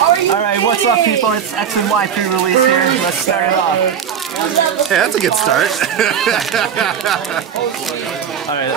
Alright, what's up people? It's X Y Prerelease here. Let's start it off. Hey, that's a good start. Alright.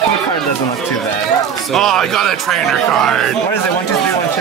Code card doesn't look too bad. So, oh, I got a trainer card. What is it? 1, 2, 3, 1, 2?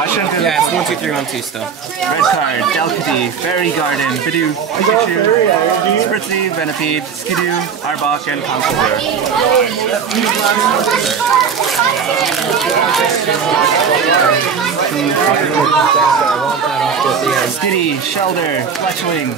I shouldn't do Yeah, it's 1, 2, 3, 1, 2 still. Red card, Delcatty, Fairy Garden, Bidoo, Pikachu, Spritzy, Venipede, Skidoo, Arbok, and Conkeldurr. Skitty, Shelder, Fletchling,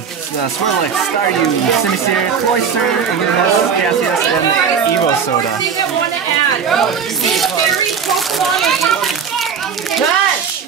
Swirlix, Staryu, Simisear, Cloyster, Lunas, Cassius, and Evo Soda. I want to add. These fairy Pokemon are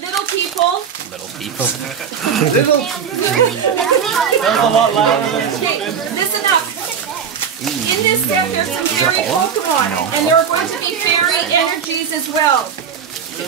little people. Little people. Okay, listen up. In this set, there's some fairy Pokemon, and there are going to be fairy energies as well.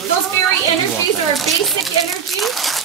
Those fairy energies are a basic energy,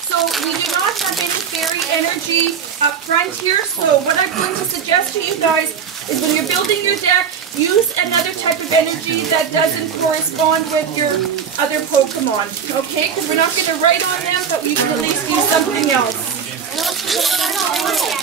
so we do not have any fairy energy up front here. So what I'm going to suggest to you guys is when you're building your deck, use another type of energy that doesn't correspond with your other Pokemon, okay? Because we're not going to write on them, but we can at least use something else.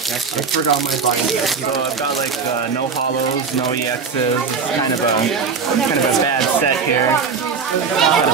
I forgot my binder. So I've got like no hollows, no EXs. It's kind of a bad set here.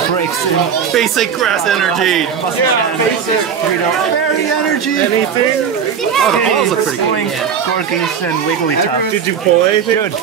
Breaks in. Basic grass energy. Yeah, basic. Fairy energy. Anything? Oh, the balls look pretty cool. Gorgeous and Wigglytuff. Did you pull anything? Dude,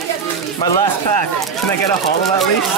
my last pack. Can I get a hollow at least?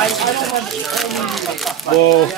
Whoa.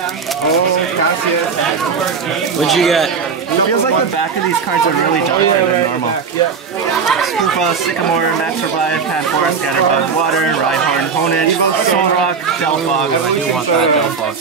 Oh, Cassius. What'd you get? It feels like the back of these cards are really darker than normal. Spoofa, Sycamore, Max Revive, Panforce, Scatterbug, Water, Rhyhorn, Honedge, Solrock, Delphog. I do want that Delphog.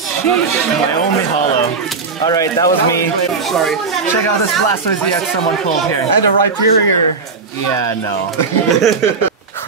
My only hollow. Alright, that was me. Sorry. Check out this Blastoise EX someone pulled here. And a Rhyperior. Yeah, no.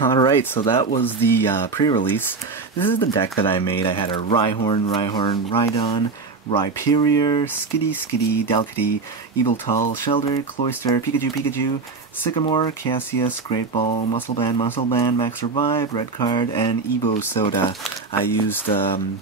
Alright, so that was the pre-release. This is the deck that I made. I had a Rhyhorn, Rhydon, Rhyperior, Skitty, Delcatty, Yveltal, Shelder, Cloyster, Pikachu, Sycamore, Cassius, Great Ball, Muscle Band, Max Revive, Red Card, and Evo Soda. I used 10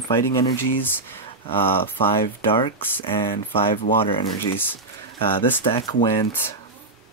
Fighting Energies, 5 Darks, and 5 Water Energies. This deck went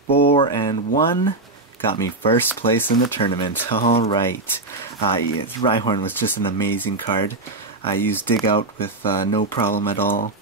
4-1. Got me first place in the tournament. Alright. Yes, Rhyhorn was just an amazing card. I used Dig Out with no problem at all.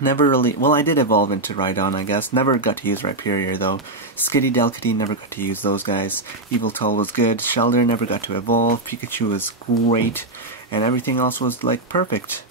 Never really... Well, I did evolve into Rhydon, I guess. Never got to use Rhyperior, though. Skitty, Delcatty, never got to use those guys. Yveltal was good. Shelder never got to evolve. Pikachu was great. And everything else was, like, perfect.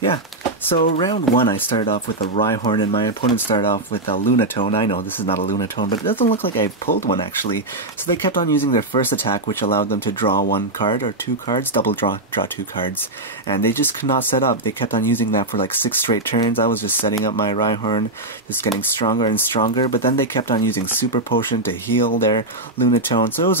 Yeah. So, round 1 I started off with a Rhyhorn, and my opponent started off with a Lunatone. I know this is not a Lunatone, but it doesn't look like I pulled one, actually. So they kept on using their first attack, which allowed them to draw 1 card, or 2 cards, double draw 2 cards. And they just could not set up. They kept on using that for like 6 straight turns. I was just setting up my Rhyhorn, just getting stronger and stronger, but then they kept on using Super Potion to heal their Lunatone, so it was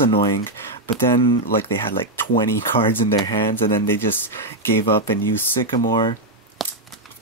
annoying. But then, like, they had like 20 cards in their hands, and then they just gave up and used Sycamore.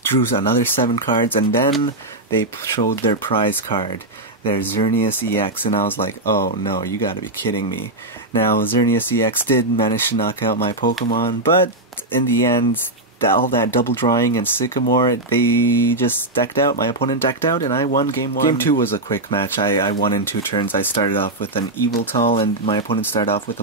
Drew another 7 cards, and then they showed their prize card, their Xerneas EX, and I was like, oh no, you gotta be kidding me. Now, Xerneas EX did manage to knock out my Pokemon, but in the end, all that double drawing and Sycamore, they just decked out. My opponent decked out, and I won game 1. Game 2 was a quick match. I won in 2 turns. I started off with an Yveltal, and my opponent started off with a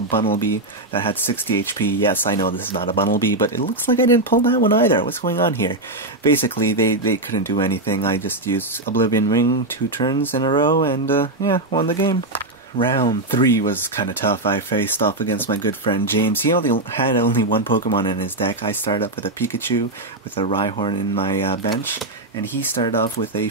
Bunnelby that had 60 HP. Yes, I know this is not a Bunnelby, but it looks like I didn't pull that one either. What's going on here? Basically, they couldn't do anything. I just used Oblivion Ring 2 turns in a row, and yeah, won the game. Round 3 was kinda tough. I faced off against my good friend James. He had only 1 Pokemon in his deck. I started up with a Pikachu with a Rhyhorn in my bench, and he started off with a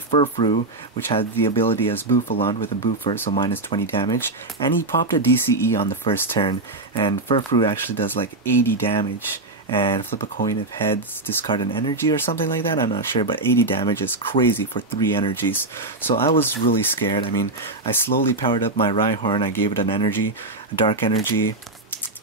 Furfrou, which had the ability as Bouffalant with a Boofer, so minus 20 damage, and he popped a DCE on the first turn, and Furfrou actually does like 80 damage. And flip a coin of heads, discard an energy or something like that, I'm not sure, but 80 damage is crazy for 3 energies. So I was really scared. I mean, I slowly powered up my Rhyhorn, I gave it an energy, a dark energy,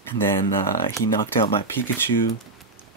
and then he knocked out my Pikachu.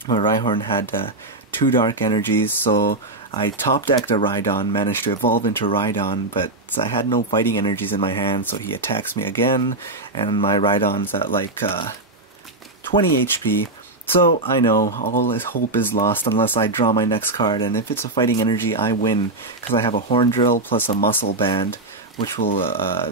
My Rhyhorn had 2 dark energies, so I top-decked a Rhydon, managed to evolve into Rhydon, but I had no fighting energies in my hand, so he attacks me again, and my Rhydon's at like 20 HP. So, I know, all hope is lost unless I draw my next card, and if it's a fighting energy, I win, because I have a horn drill plus a muscle band, which will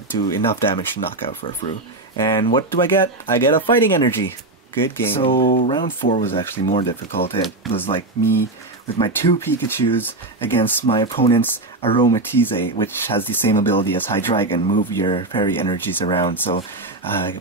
do enough damage to knock out Furfrou. And what do I get? I get a fighting energy. Good game. So, round 4 was actually more difficult. It was like me with my 2 Pikachus against my opponent's Aromatize, which has the same ability as Hydreigon, move your fairy energies around. So,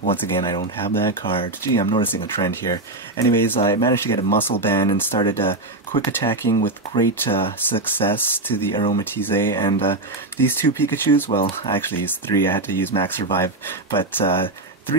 once again, I don't have that card. Gee, I'm noticing a trend here. Anyways, I managed to get a muscle band and started quick attacking with great success to the Aromatize, and these 2 Pikachus, well, I actually used 3, I had to use Max Revive, but 3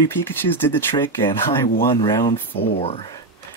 Pikachus did the trick, and I won round 4.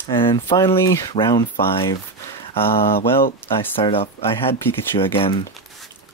And finally, round 5. Well, I had Pikachu again,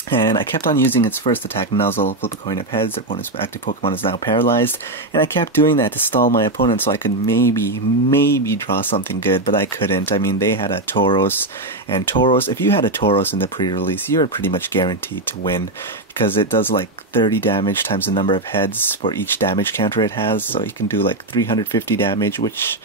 and I kept on using its first attack, Nuzzle, flip a coin of heads, the opponent's active Pokemon is now paralyzed, and I kept doing that to stall my opponent so I could maybe draw something good, but I couldn't. I mean, they had a Tauros, and Tauros, if you had a Tauros in the pre-release, you're pretty much guaranteed to win, because it does like 30 damage times the number of heads for each damage counter it has, so you can do like 350 damage, which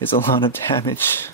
is a lot of damage.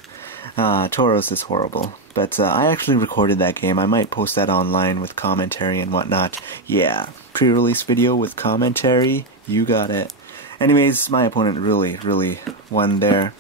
Tauros is horrible, but I actually recorded that game. I might post that online with commentary and whatnot. Yeah, pre-release video with commentary, you got it. Anyways, my opponent really won there.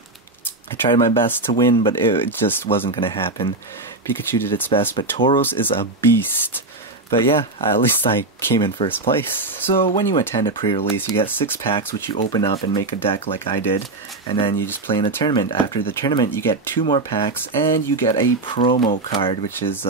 I tried my best to win, but it just wasn't going to happen. Pikachu did its best, but Tauros is a beast. But yeah, at least I came in first place. So when you attend a pre-release, you get 6 packs which you open up and make a deck like I did, and then you just play in a tournament. After the tournament, you get 2 more packs, and you get a promo card, which is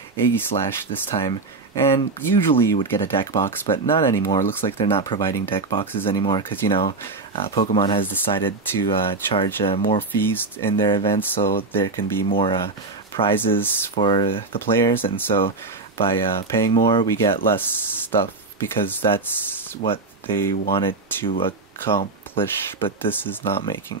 Aegislash this time. And usually you would get a deck box, but not anymore. Looks like they're not providing deck boxes anymore, because, you know, Pokemon has decided to charge more fees in their events, so there can be more prizes for the players, and so by paying more, we get less stuff, because that's what they wanted to accomplish, but this is not making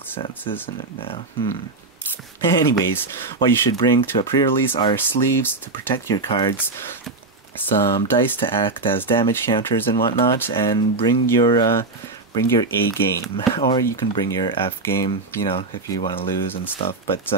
sense, isn't it now? Anyways, what you should bring to a pre-release are sleeves to protect your cards, some dice to act as damage counters and whatnot, and bring your A game, or you can bring your F game, you know, if you want to lose and stuff, but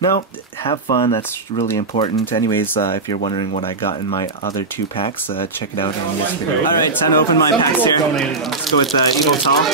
no, have fun, that's really important. Anyways, if you're wondering what I got in my other 2 packs, check it out in this video. Alright, time to open my packs here. Let's go with Eagle Tall.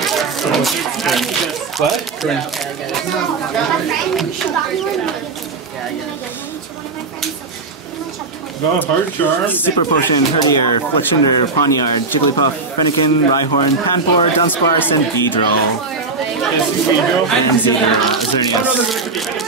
What? No, hard charm. Super Potion, Herdier, Fletchinder, Pawniard, Jigglypuff, Fennekin, Rhyhorn, Panpour, Dunsparce, and Beedrill. And Xerneas.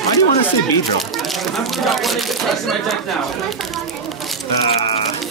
Why do you want to say Beedrill?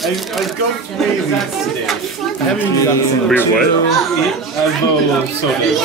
I go crazy today. I haven't even gotten some. Wait, what?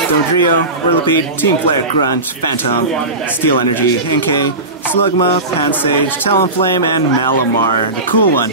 Dodrio, Whirlipede, Team Flare, Grunt, Phantom, Steel Energy, Inkay, Slugma, Pansage, Talonflame, and Malamar. The cool one.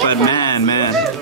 But man.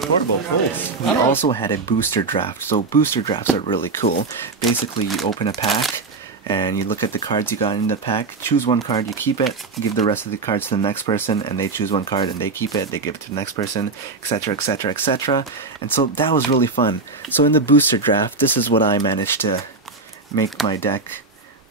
Horrible pulls. We also had a booster draft, so booster drafts are really cool. Basically, you open a pack, and you look at the cards you got in the pack, choose one card, you keep it, give the rest of the cards to the next person, and they choose one card and they keep it, they give it to the next person, etc, etc, etc. And so that was really fun. So in the booster draft, this is what I managed to make my deck.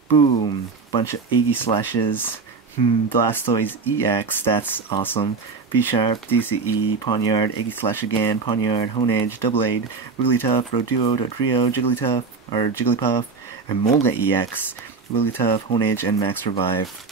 Boom, bunch of Aegislashes, Blastoise EX, that's awesome. B-Sharp, DCE, Pawniard, Aegislash again, Pawniard, Honedge, Doublade, Wigglytuff, Roduo, Dodrio, Jigglypuff, and Molga EX, Wigglytuff, Honedge, and Max Revive.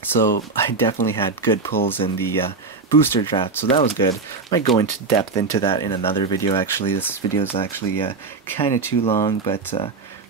So I definitely had good pulls in the booster draft, so that was good. Might go into depth into that in another video actually. This video is actually kind of too long, but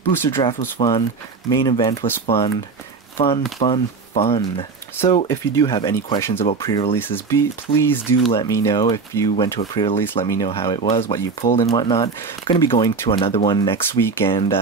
booster draft was fun, main event was fun. Fun. So if you do have any questions about pre-releases, please do let me know. If you went to a pre-release, let me know how it was, what you pulled and whatnot. I'm going to be going to another one next week, and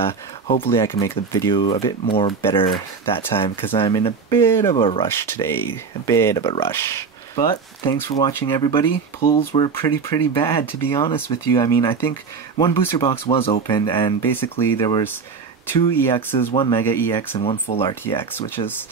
hopefully I can make the video a bit more better that time, because I'm in a bit of a rush today. But thanks for watching, everybody. Pulls were pretty bad, to be honest with you. I mean, I think one booster box was opened, and basically there was 2 EXs, 1 Mega EX, and 1 Full RTX, which is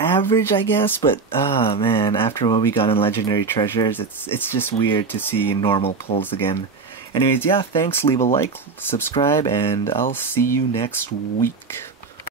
average, I guess, but man, after what we got in Legendary Treasures, it's just weird to see normal pulls again. Anyways, yeah, thanks, leave a like, subscribe, and I'll see you next week.